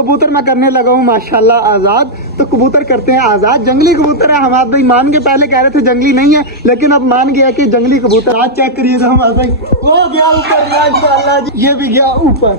कबूतर मैं करने लगा हूँ माशाल्लाह आज़ाद। तो कबूतर करते हैं आज़ाद। जंगली कबूतर है हमारे भाई, मान के पहले कह रहे थे जंगली नहीं है, लेकिन अब मान गया कि जंगली कबूतर। आज चेक करिएगा हमारे भाई, वो गया ऊपर माशाल्लाह जी, ये भी गया ऊपर,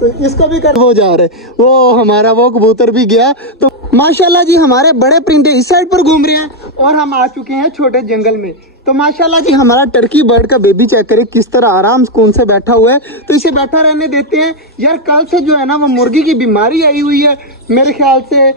तो इसको भी कर वो जा रहे, वो हमारा वो कबूतर भी गया। तो माशाल्लाह जी हमारे बड़े परिंदे इस साइड पर घूम रहे हैं और हम आ चुके हैं छोटे जंगल में। तो माशाल्लाह जी हमारा टर्की बर्ड का बेबी चेक करें किस तरह आराम सुकून से बैठा हुआ है। तो इसे बैठा रहने देते हैं यार। कल से जो है ना वो मुर्गी की बीमारी आई हुई है मेरे ख्याल से,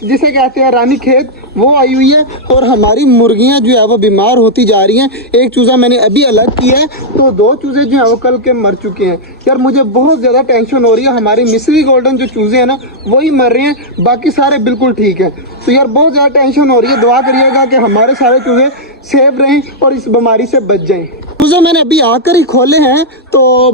जिसे कहते हैं रानी खेत, वो आई हुई है और हमारी मुर्गियां जो है वो बीमार होती जा रही हैं। एक चूज़ा मैंने अभी अलग किया है, तो 2 चूज़े जो है वो कल के मर चुके हैं। यार मुझे बहुत ज़्यादा टेंशन हो रही है। हमारी मिस्री गोल्डन जो चूज़े हैं ना वही मर रहे हैं, बाकी सारे बिल्कुल ठीक है। तो यार बहुत ज़्यादा टेंशन हो रही है। दुआ करिएगा कि हमारे सारे चूज़े सेफ रहें और इस बीमारी से बच जाएं। चूज़े मैंने अभी आकर ही खोले हैं, तो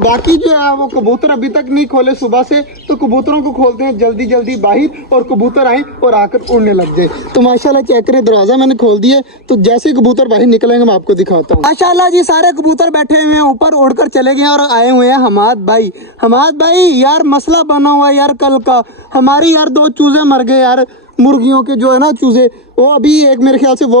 बाकी जो है वो कबूतर अभी तक नहीं खोले सुबह से। तो कबूतरों को खोलते हैं जल्दी जल्दी बाहर, और कबूतर आए और आकर उड़ने लग जाए। तो माशाल्लाह चेक करें, दरवाज़ा मैंने खोल दिया, तो जैसे ही कबूतर बाहर निकलेंगे मैं आपको दिखाता हूँ। माशाल्लाह जी सारे कबूतर बैठे हुए हैं ऊपर, उड़कर चले गए और आए हुए हैं हमाद भाई। हमाद भाई यार मसला बना हुआ है यार कल का। हमारी यार 2 चूज़े मर गए यार, मुर्गियों के जो है ना चूज़े, वो अभी एक मेरे ख्याल से वो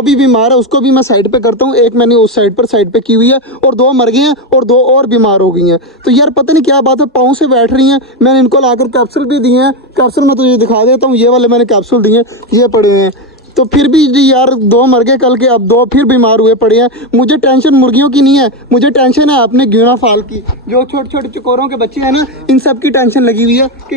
भी बीमार है, उसको भी मैं साइड पे करता हूँ। एक मैंने उस साइड पे की हुई है और 2 मर गए हैं और 2 और बीमार हो गई हैं। तो यार पता नहीं क्या बात है, पाँव से बैठ रही हैं। मैंने इनको लाकर कैप्सूल भी दिए हैं। कैप्सूल मैं तुझे दिखा देता हूँ, ये वाले मैंने कैप्सूल दिए हैं, ये पड़े हुए हैं। तो फिर भी यार 2 मर गए कल के, अब 2 फिर बीमार हुए पड़े हैं। मुझे टेंशन मुर्गियों की नहीं है, मुझे टेंशन है अपने ग्यूना फाल की। जो छोटे छोटे चकोरों के बच्चे हैं ना, इन सब की टेंशन लगी हुई है कि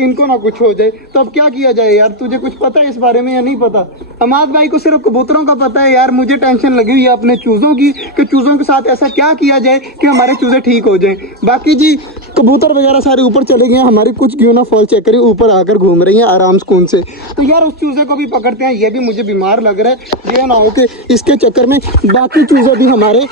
इनको ना कुछ हो जाए। तो अब क्या किया जाए यार, तुझे कुछ पता है इस बारे में या नहीं पता? अमाद भाई को सिर्फ कबूतरों का पता है यार, मुझे टेंशन लगी हुई है अपने चूज़ों की कि चूज़ों के साथ ऐसा क्या किया जाए कि हमारे चूज़े ठीक हो जाएं। बाकी जी कबूतर वगैरह सारे ऊपर चले गए हैं। हमारी कुछ ग्यूना फॉल चेक करें, ऊपर आकर घूम रही हैं आराम सुकून से। तो यार उस चूज़े को भी पकड़ते हैं, ये भी मुझे बीमार लग रहा है। ये ना हो कि इसके चक्कर में बाकी चूज़े भी हमारे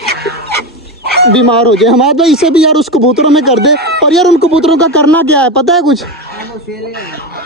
बीमार हो जाए। हमारे भाई इसे भी यार उस कबूतरों में कर दे। और यार उन कबूतरों का करना क्या है पता है कुछ?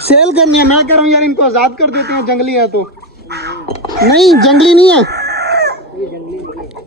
सेल करनी है। मैं कह रहा हूँ यार इनको आज़ाद कर देते हैं, जंगली है तो। नहीं जंगली नहीं है,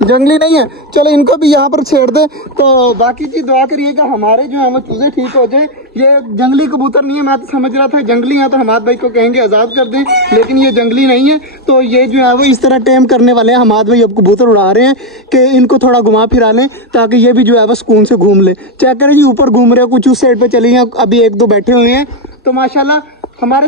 जंगली नहीं है। चलो इनको भी यहाँ पर छेड़ दे। तो बाकी चीज़ दुआ करिएगा हमारे जो है वो चूज़े ठीक हो जाए। ये जंगली कबूतर नहीं है, मैं तो समझ रहा था जंगली है, तो हमाद भाई को कहेंगे आज़ाद कर दें, लेकिन ये जंगली नहीं है। तो ये जो है वो इस तरह टेम करने वाले हैं। हमाद भाई अब कबूतर उड़ा रहे हैं कि इनको थोड़ा घुमा फिरा लें ताकि ये भी जो है वो सुकून से घूम ले। चेक करें जी ऊपर घूम रहे हैं, कुछ उस साइड पर चले गए, अभी 1-2 बैठे हुए हैं। तो माशाल्लाह हमारे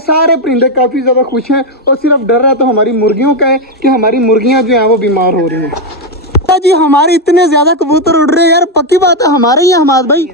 सारे परिंदे काफ़ी ज़्यादा खुश हैं, और सिर्फ डर रहा तो हमारी मुर्गियों का है कि हमारी मुर्गियाँ जो हैं वो बीमार हो रही हैं। जी हमारे इतने ज्यादा कबूतर उड़ रहे हैं यार, पक्की बात है हमारे ही हमारे भाई,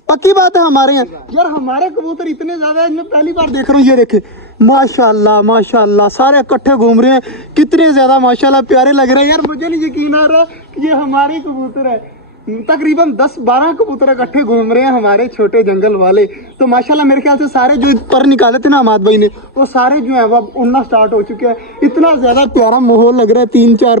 पक्की बात है हमारे यहाँ यार। हमारे कबूतर इतने ज्यादा, मैं पहली बार देख रहा हूँ। ये देखे माशाल्लाह माशाल्लाह सारे इकट्ठे घूम रहे हैं, कितने ज्यादा माशाल्लाह प्यारे लग रहे हैं यार। मुझे नहीं यकीन आ रहा कि ये हमारे कबूतर है। तकरीबन 10-12 कबूतर इकट्ठे घूम रहे हैं हमारे छोटे जंगल वाले। तो माशाल्लाह मेरे ख्याल से सारे जो पर निकाले थे ना अमाद भाई ने, वो सारे जो है वो उड़ना स्टार्ट हो चुके हैं। इतना ज़्यादा प्यारा माहौल लग रहा है। 3 4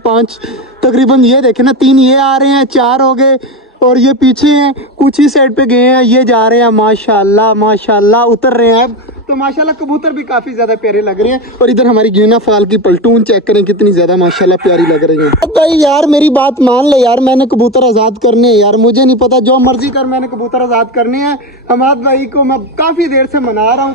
5 तकरीबन ये देखे ना, 3 ये आ रहे हैं, 4 हो गए और ये पीछे हैं, कुछ ही साइड पे गए हैं, ये जा रहे हैं माशाल्लाह माशाल्लाह उतर रहे हैं अब। तो माशाल्लाह कबूतर भी काफ़ी ज़्यादा प्यारे लग रहे हैं। और इधर हमारी ग्यूना फाल की पलटून चेक करें कितनी ज़्यादा माशाल्लाह प्यारी लग रही है। अब भाई यार मेरी बात मान ले यार, मैंने कबूतर आज़ाद करने हैं यार, मुझे नहीं पता जो मर्जी कर, मैंने कबूतर आज़ाद करने हैं। हमाद भाई को मैं काफ़ी देर से मना रहा हूँ,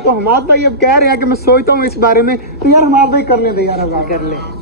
तो हमाद भाई अब कह रहे हैं कि मैं सोचता हूँ इस बारे में। तो यार हमाद भाई करने दे यार, आज़ाद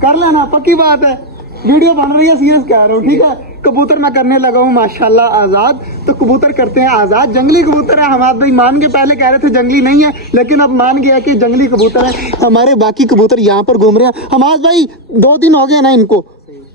कर लेना, पक्की बात है। वीडियो बन रही है, सीरियस कह रहा हूँ, ठीक है। कबूतर मैं करने लगा हूँ माशाल्लाह आज़ाद। तो कबूतर करते हैं आज़ाद। जंगली कबूतर है हमाद भाई, मान के पहले कह रहे थे जंगली नहीं है, लेकिन अब मान गया कि जंगली कबूतर है। हमारे बाकी कबूतर यहाँ पर घूम रहे हैं। हमाद भाई 2 दिन हो गए ना इनको,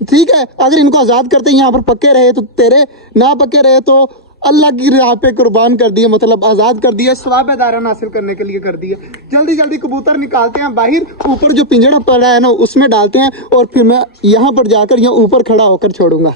ठीक है। अगर इनको आज़ाद करते यहाँ पर पक्के रहे तो तेरे, ना पक्के रहे तो अल्लाह की राह पे कुर्बान कर दिए, मतलब आज़ाद कर दिया, सवाब दायरा हासिल करने के लिए कर दिया। जल्दी जल्दी कबूतर निकालते हैं बाहर, ऊपर जो पिंजड़ा पड़ा है ना उसमें डालते हैं, और फिर मैं यहाँ पर जाकर यहाँ ऊपर खड़ा होकर छोड़ूंगा।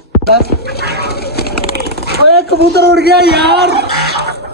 ओए कबूतर उड़ गया यार,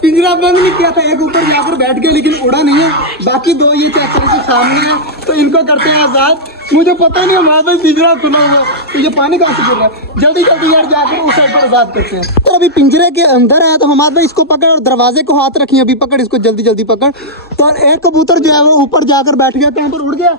पिंजरा बंद नहीं किया था। एक ऊपर जाकर बैठ गया लेकिन उड़ा नहीं है। बाकी 2 ये चेक करके सामने है, तो इनको करते हैं आज़ाद। मुझे पता नहीं हमारे भाई पिंजरा खुला हुआ है, तो ये पानी कहाँ से गिर रहा है। जल्दी जल्दी यार जाकर उस साइड पर आज़ाद करते हैं। तो अभी पिंजरे के अंदर है, तो हमारे भाई इसको पकड़ और दरवाजे को हाथ रखिए, अभी पकड़ इसको, जल्दी जल्दी पकड़। तो एक कबूतर जो है वो ऊपर जाकर बैठ गया, कहीं पर उड़ गया,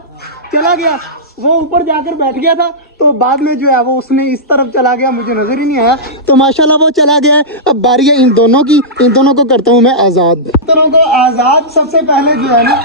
चला गया। वो ऊपर जाकर बैठ गया था, तो बाद में जो है वो उसने इस तरफ चला गया, मुझे नजर ही नहीं आया, तो माशाल्लाह वो चला गया है। अब बारी है इन दोनों की, इन दोनों को करता हूँ मैं आज़ाद। दोनों को आज़ाद सबसे पहले जो है ना,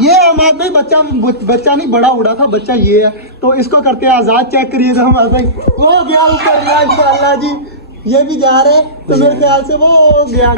ये हमारे भाई बच्चा नहीं बड़ा उड़ा था, बच्चा ये है, तो इसको करते हैं आज़ाद। चेक करिएगा हमारे भाई, वो गया ऊपर माशाल्लाह जी, ये भी जा रहे, तो मेरे ख्याल से वो गया।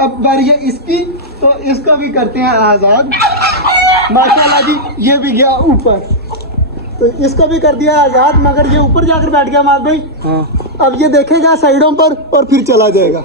अब बारी है इसकी, तो इसको भी करते हैं आज़ाद माशाल्लाह जी, ये भी गया ऊपर, तो इसको भी कर दिया आज़ाद, मगर ये ऊपर जाकर बैठ गया माद भाई। हाँ, अब ये देखेगा साइडों पर और फिर चला जाएगा।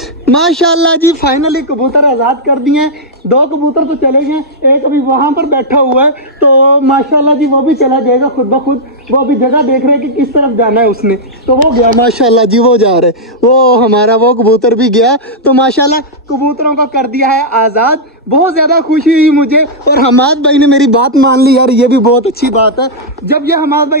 माशाल्लाह जी, फाइनली कबूतर आज़ाद कर दिए हैं। 2 कबूतर तो चले गए, एक अभी वहाँ पर बैठा हुआ है, तो माशाल्लाह जी वो भी चला जाएगा खुद ब खुद। वो अभी जगह देख रहे हैं कि किस तरफ जाना है उसने, तो वो गया माशाल्लाह जी, वो जा रहे, वो हमारा वो कबूतर भी गया। तो माशाल्लाह कबूतरों का कर दिया है आज़ाद। बहुत ज़्यादा खुशी हुई मुझे, और हमाद भाई ने मेरी बात मान ली यार, ये भी बहुत अच्छी बात है। जब ये हमाद भाई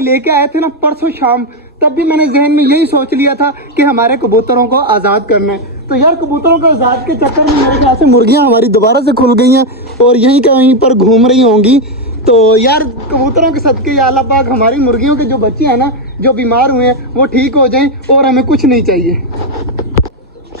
लेके आए थे ना परसों शाम, तब भी मैंने जहन में यही सोच लिया था कि हमारे कबूतरों को आज़ाद करना है। तो यार कबूतरों को आज़ाद के चक्कर में मेरे ख्याल से मुर्गियाँ हमारी दोबारा से खुल गई हैं और यहीं कहीं पर घूम रही होंगी। तो यार कबूतरों के सदके या अल्लाह पाक हमारी मुर्गियों के जो बच्चे हैं ना, जो बीमार हुए हैं, वो ठीक हो जाएं, और हमें कुछ नहीं चाहिए।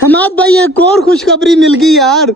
हमाद भाई एक और खुशखबरी मिल गई यार,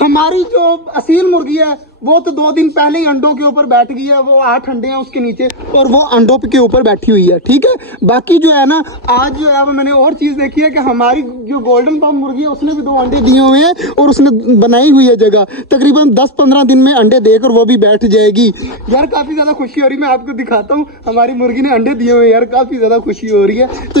हमारी जो असील मुर्गी है वो तो 2 दिन पहले ही अंडों के ऊपर बैठ गई है। वो 8 अंडे हैं उसके नीचे, और वो अंडों के ऊपर बैठी हुई है, ठीक है। बाकी जो है ना, आज जो है वो मैंने और चीज़ देखी है कि हमारी जो गोल्डन पम्प मुर्गी है उसने भी 2 अंडे दिए हुए हैं, और उसने बनाई हुई है जगह, तकरीबन 10-15 दिन में अंडे देकर वो भी बैठ जाएगी। यार काफ़ी ज़्यादा खुशी हो रही है, मैं आपको दिखाता हूँ, हमारी मुर्गी ने अंडे दिए हुए हैं यार, काफ़ी ज़्यादा खुशी हो रही है। तो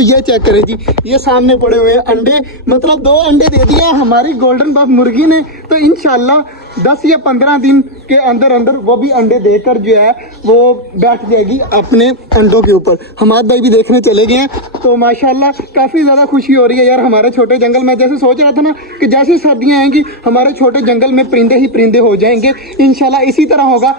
ये चेक करें जी, ये सामने पड़े हुए हैं अंडे, मतलब 2 अंडे दे दिए हमारी गोल्डन पम्प मुर्गी ने। तो इंशाल्लाह 10 या 15 दिन के अंदर अंदर वो भी अंडे देकर जो है वो बैठ जाएगी अपने अंडों के ऊपर। हमाद भाई भी देखने चले गए हैं, तो माशाल्लाह काफ़ी ज़्यादा खुशी हो रही है यार। हमारे छोटे जंगल में जैसे सोच रहा था ना कि जैसे सर्दियाँ आएंगी हमारे छोटे जंगल में परिंदे ही परिंदे हो जाएंगे, इंशाल्लाह इसी तरह होगा।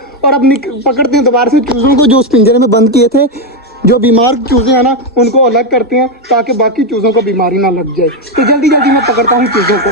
और अब पकड़ते हैं दोबारा से चूज़ों को जो उस पिंजरे में बंद किए थे, जो बीमार चूज़े हैं ना उनको अलग करते हैं ताकि बाकी चूज़ों को बीमारी ना लग जाए। तो जल्दी जल्दी मैं पकड़ता हूँ चूज़ों को।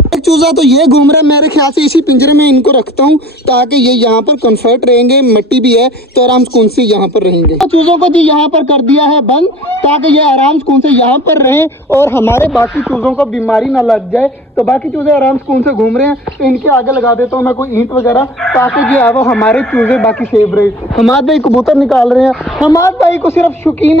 एक चूज़ा तो ये घूम रहा है, मेरे ख्याल से इसी पिंजरे में इनको रखता हूँ ताकि ये यहाँ पर कंफर्ट रहेंगे, मिट्टी भी है तो आराम सुकून से यहाँ पर रहेंगे। चूज़ों को जी यहाँ पर कर दिया है बंद ताकि ये आराम सुकून से यहाँ पर रहे और हमारे बाकी चूज़ों को बीमारी ना लग जाए। तो बाकी चूज़े आराम सुकून से घूम रहे हैं, तो इनके आगे लगा देता हूँ मैं कोई ईंट वगैरह, ताकि जो है वो हमारे चूज़े बाकी सेफ रहे। हमाद भाई कबूतर निकाल रहे हैं। हमाद भाई को सिर्फ शौकीन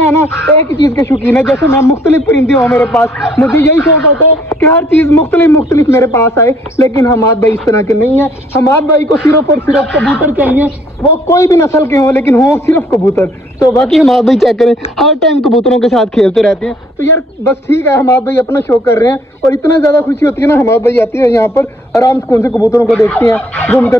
है ना एक ही चीज़ के शौकीन है, जैसे मैं मुख्तलिफ परिंदे हो मेरे पास, मुझे यही शौक होता है कि हर चीज़ मुख्तलिफ मेरे पास आए। लेकिन हमाद भाई इस तरह के नहीं है। हमाद भाई को सिर्फ और सिर्फ कबूतर चाहिए, वो कोई भी नस्ल के हो लेकिन हो सिर्फ कबूतर। तो बाकी हमाद भाई चेक करें, हर टाइम कबूतरों के साथ खेलते रहते हैं। तो यार बस ठीक है, हमाद भाई अपना शौक कर रहे हैं और इतना ज़्यादा खुशी होती है ना, हमाद भाई आती है यहाँ पर आराम से कौन से कबूतरों को देखते हैं, घूमते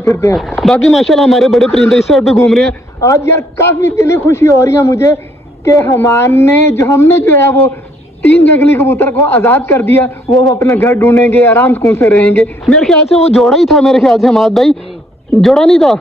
फिरते हैं। बाकी माशाल्लाह हमारे बड़े परिंदे इस साइड पे घूम रहे हैं। आज यार काफ़ी दिली खुशी हो रही है मुझे कि हमने जो है वो 3 जंगली कबूतर को आज़ाद कर दिया। वो अपना घर ढूंढेंगे, आराम सुकून से रहेंगे। मेरे ख्याल से वो जोड़ा ही था, मेरे ख्याल से हमाद भाई जोड़ा नहीं था,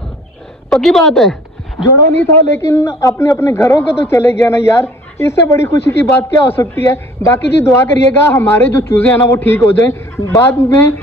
पक्की बात है जोड़ा नहीं था, लेकिन अपने अपने घरों को तो चले गया ना यार। इससे बड़ी खुशी की बात क्या हो सकती है। बाकी जी दुआ करिएगा हमारे जो चूज़े हैं ना वो ठीक हो जाएं, बाद में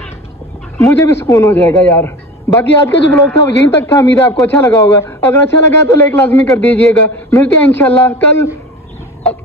मुझे भी सुकून हो जाएगा यार। बाकी आज का जो ब्लॉग था वो यहीं तक था, उम्मीद है आपको अच्छा लगा होगा। अगर अच्छा लगा तो लाइक लाजमी कर दीजिएगा। मिलते हैं इंशाल्लाह कल,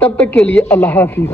तब तक के लिए अल्लाह हाफिज़।